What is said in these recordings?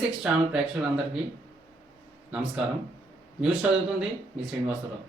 K6 channel ప్రేక్షకులందరికీ నమస్కారం. News చదువుతుంది మీ శ్రీనివాసరావు.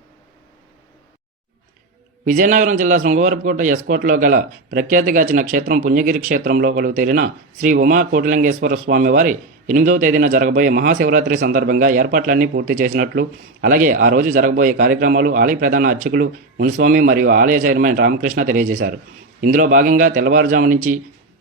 విజయనగరం జిల్లా శృంగవరపుకోట ఎస్కోట్లో గల ప్రఖ్యాతిగాచిన క్షేత్రం పుణ్యగిరి క్షేత్రంలో కొలువుతీరిన శ్రీ ఉమా కోటిలింగేశ్వర స్వామి వారి 8వ తేదీన జరగబోయే మహాశివరాత్రి సందర్భంగా ఏర్పాట్లన్నీ పూర్తి చేసినట్లు, అలాగే ఆ రోజు జరగబోయే కార్యక్రమాలు ఆలయ ప్రధాన అర్చకులు మునిస్వామి మరియు ఆలయ చైర్మన్ రామకృష్ణ తెలియజేశారు. ఇందులో భాగంగా తెల్లవారుజాము నుంచి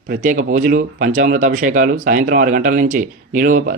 ప్రత్యేక పూజలు, పంచామృత అభిషేకాలు, సాయంత్రం 6 గంటల నుంచి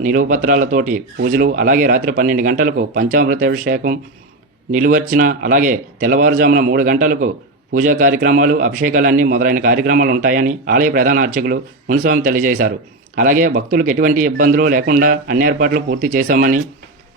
నిలువ పత్రాలతోటి పూజలు, అలాగే రాత్రి 12 గంటలకు పంచామృత అభిషేకం, నిలువర్చన, అలాగే తెల్లవారుజామున 3 గంటలకు పూజా కార్యక్రమాలు, అభిషేకాలన్నీ మొదలైన కార్యక్రమాలు ఉంటాయని ఆలయ ప్రధాన అర్చకులు మునిస్వామి తెలియజేశారు. అలాగే భక్తులకు ఎటువంటి ఇబ్బందులు లేకుండా అన్ని ఏర్పాట్లు పూర్తి చేశామని,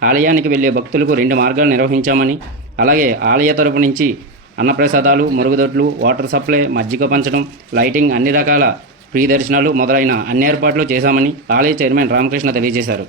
ఆలయానికి వెళ్లే భక్తులకు 2 మార్గాలు నిర్వహించామని, అలాగే ఆలయ తరపు నుంచి అన్నప్రసాదాలు, మరుగుదొడ్లు, వాటర్ సప్లై, మజ్జిగ పంచడం, లైటింగ్, అన్ని రకాల ఫ్రీ దర్శనాలు మొదలైన అన్ని ఏర్పాట్లు చేశామని ఆలయ చైర్మన్ రామకృష్ణ తెలియజేశారు.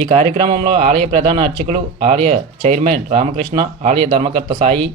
ఈ కార్యక్రమంలో ఆలయ ప్రధాన అర్చకులు, ఆలయ చైర్మన్ రామకృష్ణ, ఆలయ ధర్మకర్త సాయి,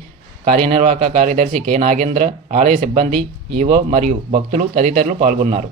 కార్యనిర్వాహక కార్యదర్శి కె నాగేంద్ర, ఆలయ సిబ్బంది, ఈవో మరియు భక్తులు తదితరులు పాల్గొన్నారు.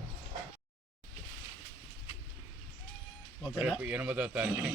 8వ తారీఖుని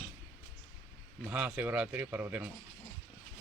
మహాశివరాత్రి పర్వదినం.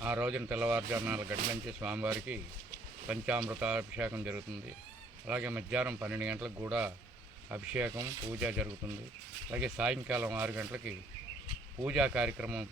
ఆ రోజున తెల్లవారుజాము 4 గంటల నుంచి స్వామివారికి పంచామృతాభిషేకం జరుగుతుంది. అలాగే మధ్యాహ్నం 12 గంటలకు కూడా అభిషేకం, పూజ జరుగుతుంది. అలాగే సాయంకాలం 6 గంటలకి పూజా కార్యక్రమం,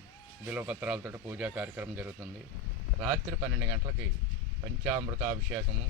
బిల్వపత్రాలతో పూజా కార్యక్రమం జరుగుతుంది. రాత్రి 12 గంటలకి పంచామృతాభిషేకము,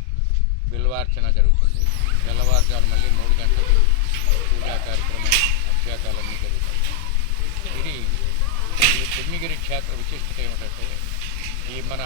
బిల్వార్చన జరుగుతుంది. తెల్లవారుజాము మళ్ళీ 3 గంటలకి పూజా కార్యక్రమం, అభిషేకాలన్నీ జరుగుతాయి. ఇది ఈ పుణ్యగిరి క్షేత్ర విశిష్టత ఏమిటంటే, ఈ మన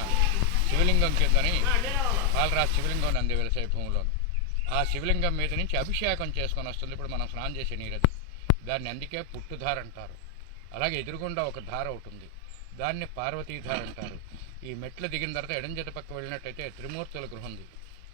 శివలింగం కిందని పాలరాజు శివలింగం నంది వెలసే భూమిలో ఆ శివలింగం మీద నుంచి అభిషేకం చేసుకొని వస్తుంది. ఇప్పుడు మనం స్నానం చేసే నీరు అది. దాన్ని అందుకే పుట్టుధార అంటారు. అలాగే ఎదురుగుండా ఒక ధార ఉంటుంది, దాన్ని పార్వతీధార అంటారు. ఈ మెట్లు దిగిన తర్వాత ఎడంజత పక్క వెళ్ళినట్టయితే త్రిమూర్తుల గృహం ఉంది.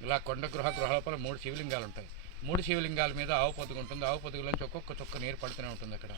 ఇలా కొండ గృహ లోపల 3 శివలింగాలు ఉంటాయి. 3 శివలింగాల మీద ఆవు పొదుగు ఉంటుంది. ఆవు పొదుగులోంచి ఒక్కొక్క చుక్క నీరు పడుతూనే ఉంటుంది. అక్కడ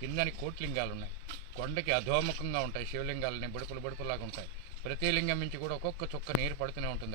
కిందని కోట్లింగాలు ఉన్నాయి. కొండకి అధోముఖంగా ఉంటాయి శివలింగాలని, బుడుపులాగా ఉంటాయి. ప్రతి లింగం నుంచి కూడా ఒక్కొక్క చుక్క నీరు పడుతూనే ఉంటుంది.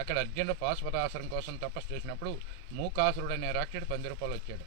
అక్కడ అర్జునుడు పాశుపతాసురం కోసం తపస్సు చేసినప్పుడు మూకాసురుడు అనే రాక్షసుడు 10 రూపాయలు వచ్చాడు.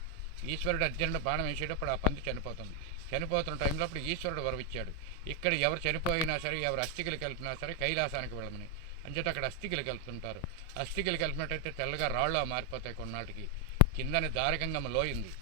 ఈశ్వరుడు అర్జునుడు బాణం వేసేటప్పుడు ఆ పంది చనిపోతున్న టైంలో అప్పుడు ఈశ్వరుడు వరవిచ్చాడు. ఇక్కడ ఎవరు చనిపోయినా సరే, ఎవరు అస్థికలు కలిపినా సరే కైలాసానికి వెళ్ళమని. అంచేత అక్కడ అస్థికలు కలుపుతుంటారు. అస్థికలు కలిపినట్టయితే తెల్లగా రాళ్ళు మారిపోతాయి. కొన్నాటికి కిందని దారిగంగమ్మ లోయింది.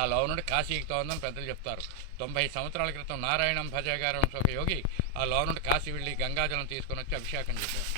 ఆ లో నుండి కాశీ ఎక్కుతా ఉందని పెద్దలు చెప్తారు. 90 సంవత్సరాల క్రితం నారాయణం భజగారు ఒక యోగి ఆ లో నుండి కాశీ వెళ్ళి గంగాజలం తీసుకొని వచ్చి అభిషేకం చేశారు.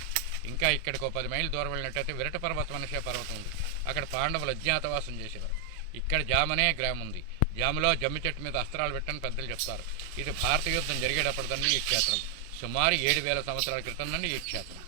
ఇంకా ఇక్కడికి 10 మైళ్ళు దూరం వెళ్ళినట్టయితే విరట పర్వతం అనేసే పర్వతం ఉంది. అక్కడ పాండవులు అజ్ఞాతవాసం చేసేవారు. ఇక్కడ జామనే గ్రామం ఉంది. జాములో జమ్మి చెట్టు మీద అస్త్రాలు పెట్టని పెద్దలు చెప్తారు. ఇది భారత యుద్ధం జరిగేటప్పటిదండి ఈ క్షేత్రం. సుమారు 7000 సంవత్సరాల క్రితం నుండి ఈ క్షేత్రం.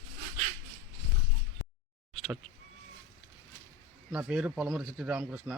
నా పేరు పొలమరిశెట్టి రామకృష్ణ,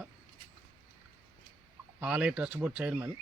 ఆలయ ట్రస్ట్ బోర్డ్ చైర్మన్.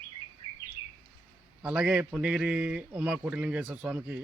అలాగే పుణ్యగిరి ఉమా కోటిలింగేశ్వర స్వామికి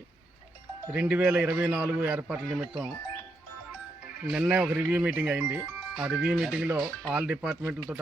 2024 ఏర్పాట్ల నిమిత్తం నిన్నే ఒక రివ్యూ మీటింగ్ అయింది. ఆ రివ్యూ మీటింగ్లో ఆల్ డిపార్ట్మెంట్లతో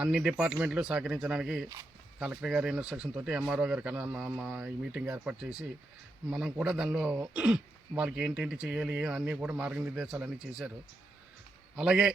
అన్ని డిపార్ట్మెంట్లు సహకరించడానికి కలెక్టర్ గారి ఇన్స్ట్రక్షన్ తోటి ఎంఆర్ఓ గారు మా ఈ మీటింగ్ ఏర్పాటు చేసి మనం కూడా దానిలో వాళ్ళకి ఏంటేంటి చేయాలి అన్నీ కూడా మార్గనిర్దేశాలు అన్నీ చేశారు. అలాగే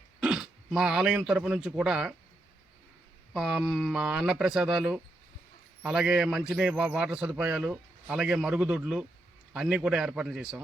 మా ఆలయం తరపు నుంచి కూడా అన్నప్రసాదాలు, అలాగే మంచినీరు, వాటర్ సదుపాయాలు, అలాగే మరుగుదొడ్లు అన్నీ కూడా ఏర్పాట్లు చేసాం.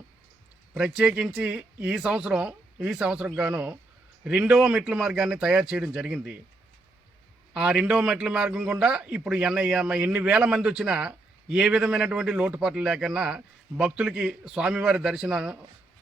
ప్రత్యేకించి ఈ సంవత్సరం గాను 2వ మెట్ల మార్గాన్ని తయారు చేయడం జరిగింది. ఆ 2వ మెట్ల మార్గం గుండా ఇప్పుడు ఎన్ని వేల మంది వచ్చినా ఏ విధమైనటువంటి లోటుపాట్లు లేకుండా భక్తులకి స్వామివారి దర్శనం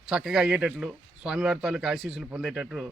చక్కగా అయ్యేటట్లు, స్వామివారి తాలూకు ఆశీస్సులు పొందేటట్లు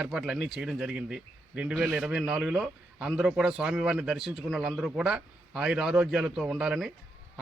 ఏర్పాట్లు అన్నీ చేయడం జరిగింది. 2024లో అందరూ కూడా స్వామివారిని దర్శించుకున్న వాళ్ళందరూ కూడా ఆయురారోగ్యాలతో ఉండాలని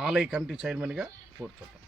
ఆలయ కమిటీ చైర్మన్గా కోరుతున్నాను.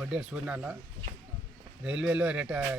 బడ్డే సూర్యనారాయణ, రైల్వేలో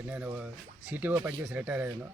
నేను సిటీఓ పనిచేసి రిటైర్ అయ్యాను.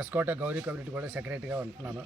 ఎస్కోట గౌరీ కమ్యూనిటీ కూడా సెక్రటరీగా ఉంటున్నాను.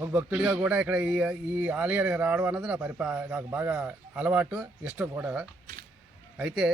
ఒక భక్తుడిగా కూడా ఇక్కడ ఈ ఆలయానికి రావడం అన్నది నాకు బాగా అలవాటు, ఇష్టం కూడా. అయితే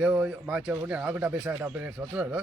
మేము నాకు 75 సంవత్సరాలు.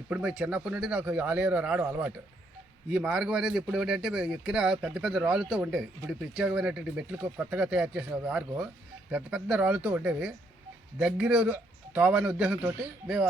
ఇప్పుడు మేము చిన్నప్పటి నుండి నాకు ఆలయంలో రావడం అలవాటు. ఈ మార్గం అనేది ఇప్పుడు ఏంటంటే ఎక్కిన పెద్ద రాళ్ళతో ఉండేవి. ఇప్పుడు ప్రత్యేకమైనటువంటి మెట్లకు కొత్తగా తయారు చేసిన మార్గం పెద్ద రాళ్ళతో ఉండేవి. దగ్గర తోవనే ఉద్దేశంతో మేము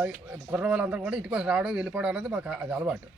కుర్ర వాళ్ళందరూ కూడా ఇంటికి రావడం వెళ్ళిపోవడం అనేది మాకు అది అలవాటు.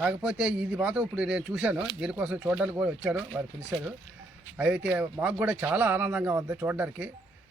కాకపోతే ఇది మాత్రం ఇప్పుడు నేను చూశాను, దీనికోసం చూడడానికి కూడా వచ్చాను, వారు పిలిచారు. అయితే మాకు కూడా చాలా ఆనందంగా ఉంది చూడడానికి.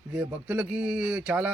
ఇది భక్తులకి చాలా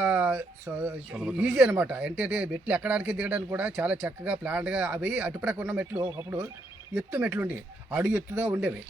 ఈజీ అనమాట. ఏంటంటే మెట్లు ఎక్కడానికి దిగడానికి కూడా చాలా చక్కగా ప్లాన్డ్గా, అవి అటుప్రక్క ఉన్న మెట్లు ఒకప్పుడు ఎత్తు మెట్లు ఉండేవి, అడుగు ఎత్తుగా ఉండేవి.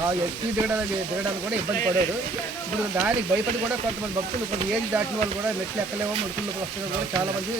ఆ ఎత్తు దిగడానికి కూడా ఇబ్బంది పడేవారు. ఇప్పుడు దానికి భయపడి కూడా కొంతమంది భక్తులు, కొంత ఏజ్ దాటిన వాళ్ళు కూడా మెట్లు ఎక్కలేమో, ముడుకుల్లోకి వస్తున్నారు కూడా చాలామంది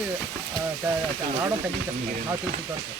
రావడం తగ్గించారు నాకు తెలిసిన వరకు.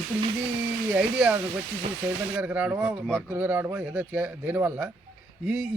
ఇప్పుడు ఇది ఐడియా వచ్చి చైర్మన్ గారికి రావడమో, భక్తులుగా రావడమో ఏదో దేనివల్ల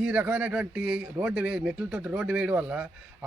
ఈ రకమైనటువంటి మెట్లతో రోడ్డు వేయడం వల్ల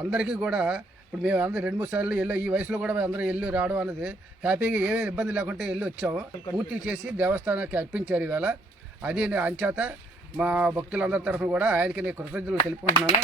అందరికీ కూడా, ఇప్పుడు మేము అందరూ 2-3 సార్లు వెళ్ళి, ఈ వయసులో కూడా మేము అందరూ వెళ్ళి రావడం అనేది హ్యాపీగా, ఏమీ ఇబ్బంది లేకుండా వెళ్ళి వచ్చాము. పూర్తి చేసి దేవస్థానానికి అర్పించారు ఇవాళ. అది అంచేత మా భక్తులందరి తరఫున కూడా ఆయనకి నేను కృతజ్ఞతలు తెలుపుకుంటున్నాను.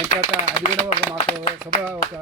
అంచేత అది కూడా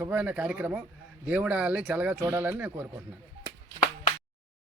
శుభమైన కార్యక్రమం. దేవుడు వాళ్ళని చల్లగా చూడాలని నేను కోరుకుంటున్నాను.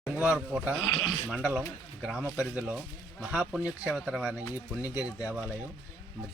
శృంగవరపుకోట మండలం గ్రామ పరిధిలో మహాపుణ్యక్షేత్రమైన ఈ పుణ్యగిరి దేవాలయం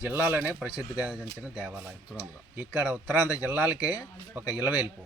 జిల్లాలోనే ప్రసిద్ధిగాంచిన దేవాలయం. ఇక్కడ ఉత్తరాంధ్ర జిల్లాలకే ఒక ఇలవేల్పు.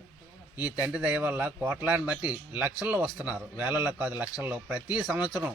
ఈ తండ్రి దయ వల్ల కోట్లాది మట్టి లక్షల్లో వస్తున్నారు, వేలల్లో కాదు లక్షల్లో. ప్రతి సంవత్సరం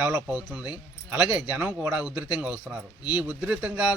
డెవలప్ అవుతుంది. అలాగే జనం కూడా ఉధృతంగా వస్తున్నారు. ఈ ఉధృతంగా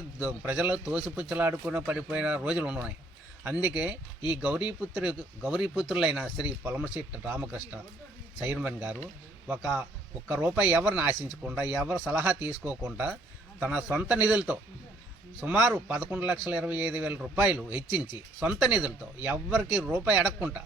ప్రజలు తోసిపుచ్చలాడుకుని పడిపోయిన రోజులు ఉన్నాయి. అందుకే ఈ గౌరీపుత్రులైన శ్రీ పొలమశెట్టి రామకృష్ణ చైర్మన్ గారు ఒక్క రూపాయి ఎవరిని ఆశించకుండా, ఎవరు సలహా తీసుకోకుండా తన సొంత నిధులతో సుమారు 11,25,000 రూపాయలు వెచ్చించి, సొంత నిధులతో ఎవరికి రూపాయి అడగకుండా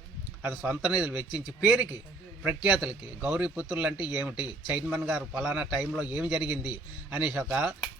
అది సొంత నిధులు వెచ్చించి, పేరుకి ప్రఖ్యాతులకి గౌరీపుత్రులు అంటే ఏమిటి, చైర్మన్ గారు ఫలానా టైంలో ఏం జరిగింది అనేసి ఒక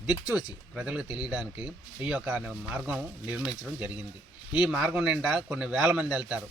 దిక్చూసి ప్రజలకు తెలియడానికి ఈ యొక్క మార్గం నిర్మించడం జరిగింది. ఈ మార్గం నిండా కొన్ని వేల మంది వెళ్తారు.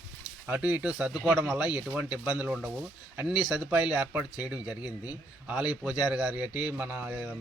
అటు ఇటు సర్దుకోవడం వల్ల ఎటువంటి ఇబ్బందులు ఉండవు. అన్ని సదుపాయాలు ఏర్పాటు చేయడం జరిగింది. ఆలయ పూజారి గారు ఏంటి, మన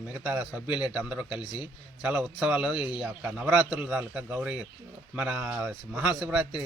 మిగతా సభ్యులు ఏంటి, అందరూ కలిసి చాలా ఉత్సవాలు, ఈ యొక్క నవరాత్రుల తాలూకా మన మహాశివరాత్రి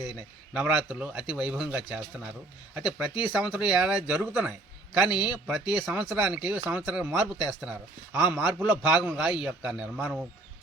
నవరాత్రులు అతి వైభవంగా చేస్తున్నారు. అయితే ప్రతి సంవత్సరం ఏడాది జరుగుతున్నాయి, కానీ ప్రతి సంవత్సరం మార్పు తెస్తున్నారు. ఆ మార్పులో భాగంగా ఈ యొక్క నిర్మాణం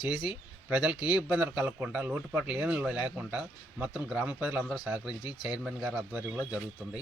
చేసి ప్రజలకు ఏ ఇబ్బందులు కలగకుండా, లోటుపాట్లు ఏమీ లేకుండా మొత్తం గ్రామ ప్రజలందరూ సహకరించి చైర్మన్ గారి ఆధ్వర్యంలో జరుగుతుంది.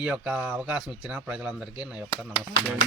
ఈ యొక్క అవకాశం ఇచ్చిన ప్రజలందరికీ నా యొక్క నమస్కారం.